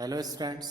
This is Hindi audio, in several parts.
Hello students.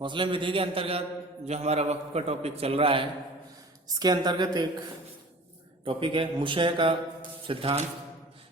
मुस्लिम विधि के अंतर्गत जो हमारा वक्फ का टॉपिक चल रहा है, इसके अंतर्गत एक टॉपिक है मुशय का सिद्धांत,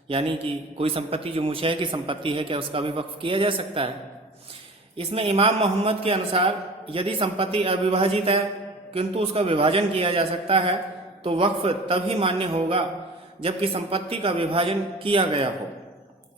यानी कि कोई संपत्ति जो मुशय की संपत्ति है, क्या उसका भी वक्फ किया जा सकता है। इसमें इमाम मोहम्मद के अनुसार यदि संपत्ति अविभाजित है किंतु उसका विभाजन किया जा सकता है तो वक्फ तभी मान्य होगा जबकि संपत्ति का विभाजन किया गया हो।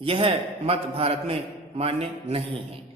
यह मत भारत में मान्य नहीं है,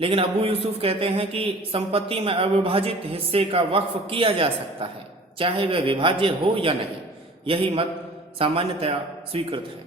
लेकिन अबू यूसुफ कहते हैं कि संपत्ति में अविभाजित हिस्से का वक्फ किया जा सकता है, चाहे वह विभाज्य हो या नहीं। यही मत सामान्यतया स्वीकृत है।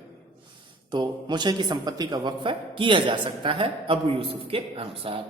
तो मुशय की संपत्ति का वक्फ किया जा सकता है अबू यूसुफ के अनुसार।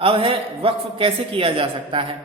अब है वक्फ कैसे किया जा सकता है,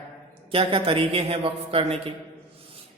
क्या क्या तरीके हैं वक्फ करने के।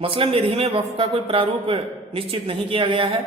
मुस्लिम विधि में वक्फ का कोई प्रारूप निश्चित नहीं किया गया है।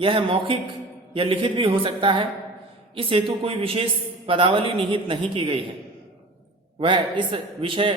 यह मौखिक या लिखित भी हो सकता है। इस हेतु कोई विशेष पदावली निहित नहीं की गई है। वह इस विषय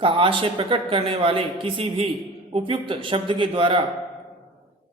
का आशय प्रकट करने वाले किसी भी उपयुक्त शब्द के द्वारा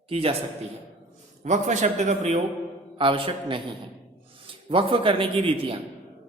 की जा सकती है। वक्फ शब्द का प्रयोग आवश्यक नहीं है। वक्फ करने की रीतियां।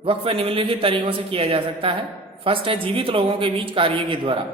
वक्फ निम्नलिखित तरीकों से किया जा सकता है। फर्स्ट है जीवित लोगों के बीच कार्य के द्वारा।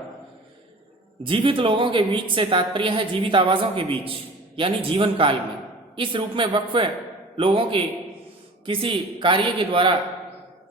जीवित लोगों के बीच से तात्पर्य है जीवित आवाजों के बीच, यानी जीवन काल में। इस रूप में वक्फ लोगों के किसी कार्य के द्वारा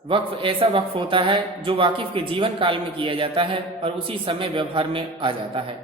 वक्फ ऐसा वक्फ होता है जो वाकिफ के जीवन काल में किया जाता है और उसी समय व्यवहार में आ जाता है।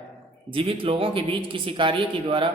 जीवित लोगों के बीच किसी कार्य के द्वारा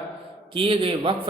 किए गए वक्फ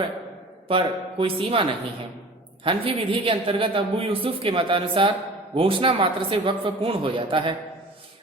पर कोई सीमा नहीं है। हनफी विधि के अंतर्गत अबू यूसुफ के मतानुसार घोषणा मात्र से वक्फ पूर्ण हो जाता है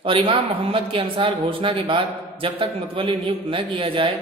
और इमाम मोहम्मद के अनुसार घोषणा के बाद जब तक मुतवल्ली नियुक्त न किया जाए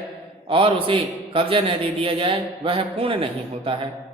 और उसे कब्जा न दे दिया जाए वह पूर्ण नहीं होता है।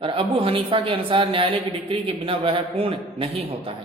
और अबू हनीफा के अनुसार न्यायालय की डिक्री के बिना वह पूर्ण नहीं होता है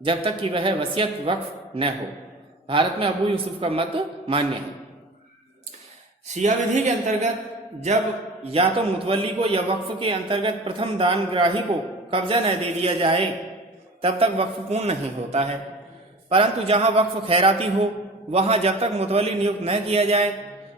जब तक कि वह वसीयत वक्फ न हो। भारत में अबू यूसुफ का मत मान्य है। शिया विधि के अंतर्गत जब या तो मुतवल्ली को या वक्फ के अंतर्गत प्रथम दानग्राही को कब्जा न दे दिया जाए तब तक वक्फ पूर्ण नहीं होता है, परंतु जहां वक्फ खैराती हो वहां जब तक मुतवल्ली नियुक्त न किया जाए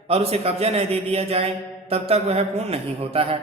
और उसे कब्जा न दे दिया जाए तब तक वह पूर्ण नहीं होता है।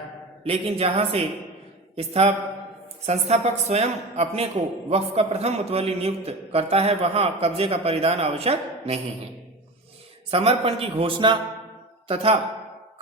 लेकिन जहां से संस्थापक स्वयं अपने को वक्फ का प्रथम मुतवल्ली नियुक्त करता है वहां कब्जे का परिधान आवश्यक नहीं है। समर्पण की घोषणा तथा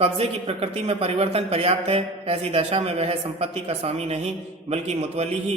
कब्जे की प्रकृति में परिवर्तन पर्याप्त है। ऐसी दशा में वह संपत्ति का स्वामी नहीं बल्कि मुतवल्ली ही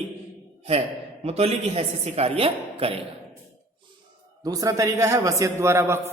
है, मुतवल्ली की हैसियत से कार्य करेगा। दूसरा तरीका है वसीयत द्वारा वक्फ,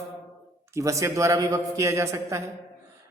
कि वसीयत द्वारा भी वक्फ किया जा सकता है।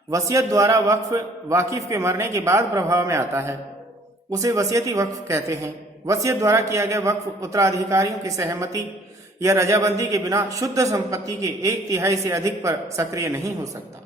वसीयत द्वारा वक्फ वाकिफ के मरने के बाद प्रभाव में आता है, उसे वसीयती वक्फ कहते हैं। वसीयत द्वारा किया गया वक्फ उत्तराधिकारियों की सहमति या रजाबंदी के बिना शुद्ध संपत्ति के 1/3 से अधिक पर सक्रिय नहीं हो सकता।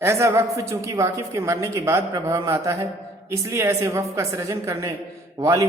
ऐसा वक्फ चूंकि वाकिफ के मरने के बाद प्रभाव में आता है, इसलिए ऐसे वक्फ का सृजन करने वाली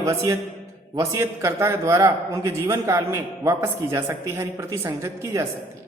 वसीयतकर्ता द्वारा उनके जीवन काल में वापस की जा सकती है, यानी प्रति संग्रहित की जा सकती है।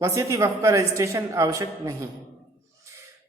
वसीयती वक्फ का रजिस्ट्रेशन आवश्यक नहीं है।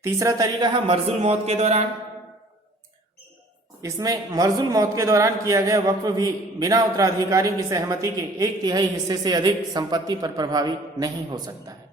तीसरा तरीका है मर्जुल मौत के दौरान। इसमें मर्जुल मौत के दौरान किया गया वक्फ भी बिना उत्तराधिकारियों की सहमति के 1/3 हिस्से से अधिक संपत्ति पर प्रभावी नहीं हो सकता है।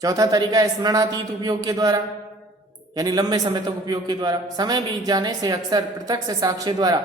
चौथा तरीका है स्मरणातीत उपयोग के द्वारा, यानी लंबे समय तक उपयोग के द्वारा। समय बीत जाने से अक्सर प्रत्यक्ष साक्ष्य द्वारा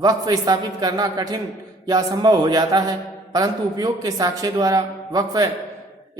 वक्फ स्थापित करना कठिन या असंभव हो जाता है, परंतु उपयोग के साक्ष्य द्वारा वक्फ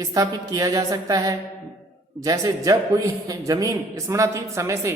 स्थापित किया जा सकता है। जैसे जब कोई जमीन स्मरणातीत समय से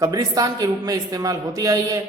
कब्रिस्तान के रूप में इस्तेमाल होती आई है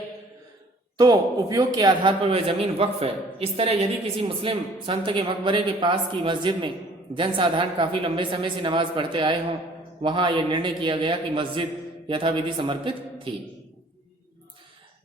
तो उपयोग के आधार पर वह जमीन वक्फ है। इस तरह यदि किसी मुस्लिम संत के मकबरे के पास की मस्जिद में जनसाधारण काफी लंबे समय से नमाज पढ़ते आए हों, वहां यह निर्णय किया गया कि मस्जिद यथाविधि समर्पित थी।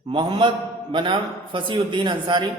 मोहम्मद बनाम Fasiuddin Ansari,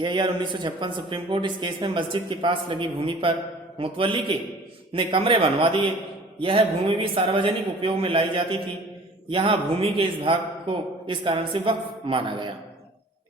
AR 1956 supreme court इस केस में मस्जिद के पास लगी भूमि पर मुतवल्ली के ने कमरे बनवा दिए। यह भूमि भी सार्वजनिक उपयोग में लाई जाती थी। यहाँ भूमि के इस भाग को इस कारण से वक्फ माना गया।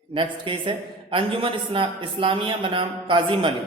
नेक्स्ट केस है अंजुमन इस्लामिया बनाम काजिम अली।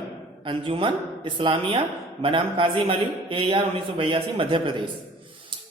अंजुमन इस्लामिया बनाम काजिम अली, AR 1982 मध्य प्रदेश।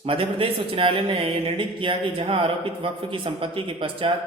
मध्य प्रदेश उच्च न्यायालय ने यह निर्णित किया कि जहां आरोपित वक्फ की संपत्ति के पश्चात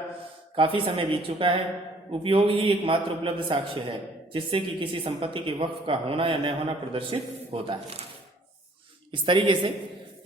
काफी समय बीत चुका है, उपयोग ही एकमात्र उपलब्ध साक्ष्य है जिससे कि किसी संपत्ति के वक्फ का होना या न होना प्रदर्शित होता है। इस तरीके से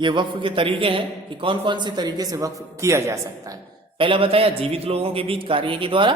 ये वक्फ के तरीके हैं कि कौन कौन से तरीके से वक्फ किया जा सकता है। पहला बताया जीवित लोगों के बीच कार्य के द्वारा,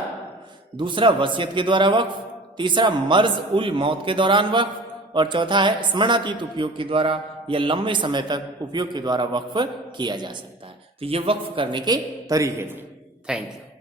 दूसरा वसीयत के द्वारा वक्फ, तीसरा मर्ज उल मौत के दौरान वक्फ, और चौथा है स्मरणातीत उपयोग के द्वारा या लंबे समय तक उपयोग के द्वारा वक्फ किया जा सकता है। तो ये वक्फ करने के तरीके थे। Thank you.